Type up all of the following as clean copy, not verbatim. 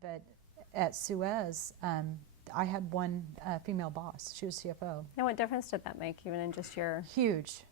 But at Suez, I had one female boss. She was CFO. And what difference did that make, even in just your... Huge.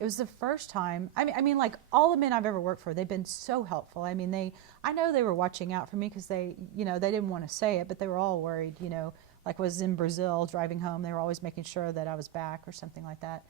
It was the first time. I mean, like all the men I've ever worked for, they've been so helpful. I mean, I know they were watching out for me because they didn't want to say it, but they were all worried. Like was in Brazil driving home, they were always making sure that I was back or something like that.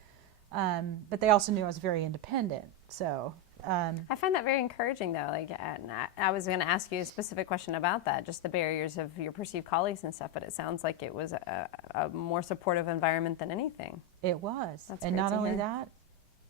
But they also knew I was very independent. So I find that very encouraging, though. Like, and I was going to ask you a specific question about that, just the barriers of your perceived colleagues and stuff. But it sounds like it was a more supportive environment than anything. It was, That's and great not to only hear. that,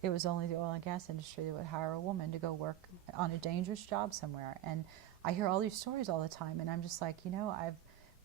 it was only the oil and gas industry that would hire a woman to go work on a dangerous job somewhere. And I hear all these stories all the time, and I'm just like,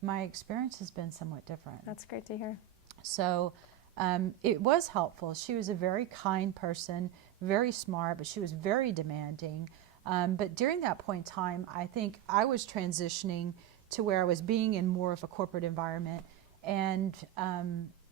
my experience has been somewhat different. That's great to hear. So it was helpful. She was a very kind person, very smart, but she was very demanding. But during that point in time, I think I was transitioning to where I was being in more of a corporate environment. And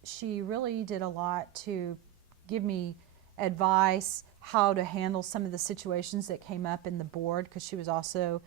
she really did a lot to give me advice, how to handle some of the situations that came up in the board, because she was also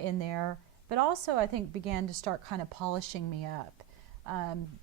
in there. But also, I think, began to start kind of polishing me up.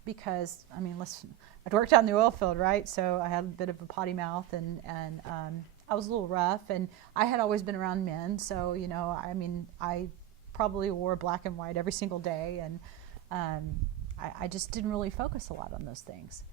Because, I mean, I'd worked out in the oil field, right? So I had a bit of a potty mouth, and I was a little rough, and I had always been around men. So, I mean, I probably wore black and white every single day, and I just didn't really focus a lot on those things.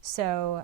So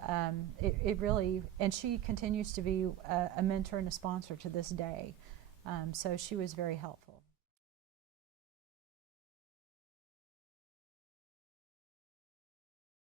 it really, and she continues to be a mentor and a sponsor to this day. So she was very helpful.